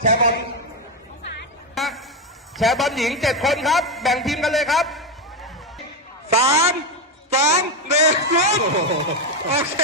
แชร์บอลแชร์บอลหญิง7 คนครับแบ่งทีมกันเลยครับ3 2 1 0โอเค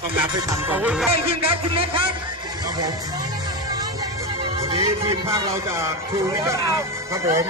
ต้องนับให้ทัน ขอบคุณครับขึ้นครับคุณนกครับครับผมวันนี้ทีมภาคเราจากทรูวิชั่นครับผม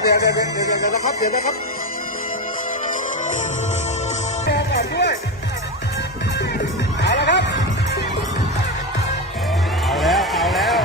เดี๋ยวนะครับแชร์ก่อนด้วยเอาละครับเอาแล้ว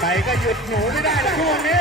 ใครก็หยุดหนูไม่ได้ในช่วงนี้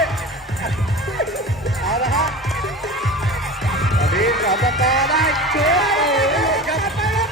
เอาละครับตอนนี้สปปได้เชื่อโอ้ยครับไปครับ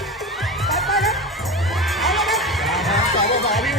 เอาละครับสปปพี่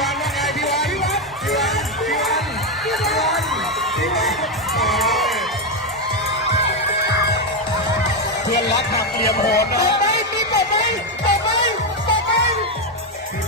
วันว่าไงพี่วันเพื่อนรักหักเหลี่ยมโหดนะต่อไปธี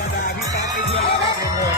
รดาพี่ตาไอ้เพื่อนรักหักเหลี่ยมโหด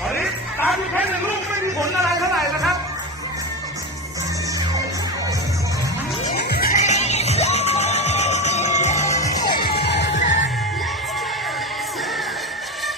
ตอนนี้ตามอยู่แค่1 ลูกไม่มีผลอะไรเท่าไหร่นะครับ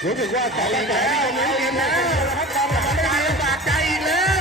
รู้สึกว่าต่อไปแล้วนะเกมแล้วนะครับตามมาได้ดีบาดใจอีกแล้ว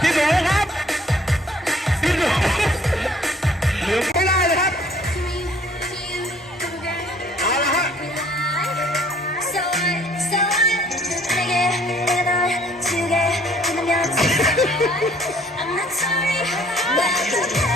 พี่หนูครับพี่หนูเหลือไม่ได้เลยครับ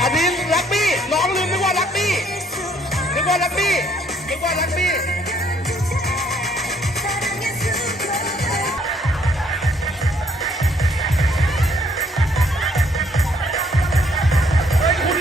อันนี้ลักบี้น้องลืมนึกว่าลักบี้คุณไ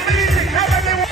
ม่มีสิทธิ์เข้าไปในวง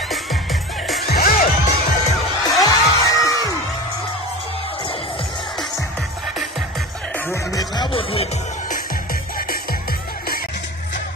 บทผิด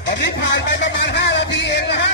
ตอนนี้ผ่านไปประมาณ5 นาทีเองนะฮะ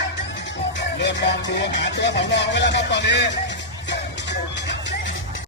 เริ่มมองดูหาตัวสำรองไว้แล้วครับตอนนี้